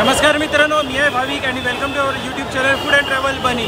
नमस्कार मित्रांनो, मी आहे भाविक आणि welcome to our YouTube channel food and travel बनी।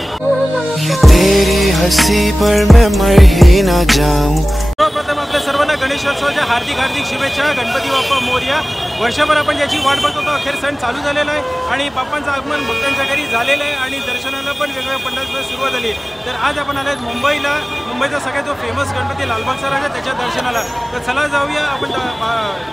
ये तेरी हंसी पर मैं मर ही ना जाऊं। सर्वप्रथम आपल्या सर्वांना गणेशोत्सवाच्या हार्दिक शुभेच्छा। गणपती बाप्पा मोरया। वर्षभर आपण ज्याची वाट बघत होतो, अखेर सण चालू झालेला आहे आणि बाप्पांचं आगमन भक्तांच्या घरी झालेलं आहे आणि दर्शनाला पण वेगवेगळ्या पंडाला सुरुवात झाली। तर आज आपण आलोत मुंबईचा सगळ्यात जो फेमस गणपती लालबागचा राजा त्याच्या दर्शनाला। तर चला जाऊया, आपण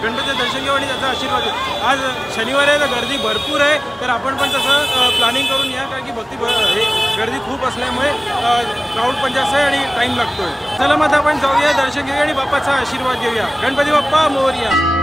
गणपतीचं दर्शन घेऊ आणि त्याचा आशीर्वाद घेऊ। आज शनिवार आहे तर गर्दी भरपूर आहे, तर आपण पण तसं प्लॅनिंग करून या, कारण की गर्दी खूप असल्यामुळे क्राऊड पण जास्त आहे आणि टाईम लागतोय। चला मग आपण जाऊया, दर्शन घेऊया आणि बाप्पाचा आशीर्वाद घेऊया। गणपती बाप्पा मोरया।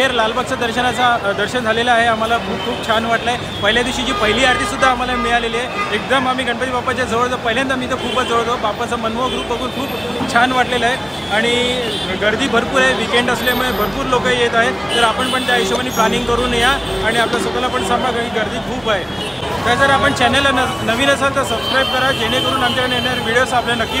लालबागचं दर्शन झालेलं आहे. आम्हाला खूप छान वाटलं आहे. पहिल्या दिवशीची पहिली आरतीसुद्धा आम्हाला मिळालेली आहे. एकदम आम्ही गणपती बाप्पाच्या जवळ पहिल्यांदा मी तर खूपच जवळ होतो. बाप्पाचा मनमोहक रूप बघून खूप छान वाटलेलं आहे आणि गर्दी भरपूर आहे. विकेंड असल्यामुळे भरपूर लोक येत आहेत. तर आपण पण त्या हिशोबाने प्लॅनिंग करून या आणि आपल्या स्वतःला पण सांगा काही गर्दी खूप आहे. तर जर आपण चॅनलला नवीन असाल तर सबस्क्राईब करा, जेणेकरून आमच्याकडे येणारे व्हिडिओज आपल्याला नक्की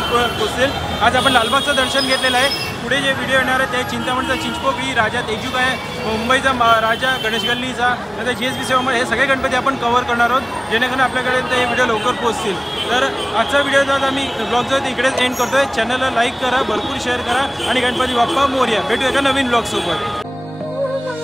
पोचतील. आज आपण लालबागचं दर्शन घेतलेलं आहे. पुढे जे व्हिडिओ येणार आहे ते चिंतामणचा चिंचपोकळी, राजा तेजूक आहे, मुंबईचा राजा गणेश गल्लीचा, नंतर GSB सेवा हे सगळे गणपती आपण कव्हर करणार आहोत, जेणेकरून आपल्याकडे ते व्हिडिओ लवकर पोचतील. तर आजचा व्हिडिओ जर आम्ही ब्लॉग जो इकडेच एंड करतोय. चॅनलला लाईक करा, भरपूर शेअर करा आणि गणपती बाप्पा मोरया. भेटू एका नवीन ब्लॉगसोबत.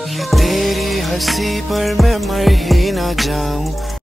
ये तेरी हंसी पर मैं मर ही ना जाऊं.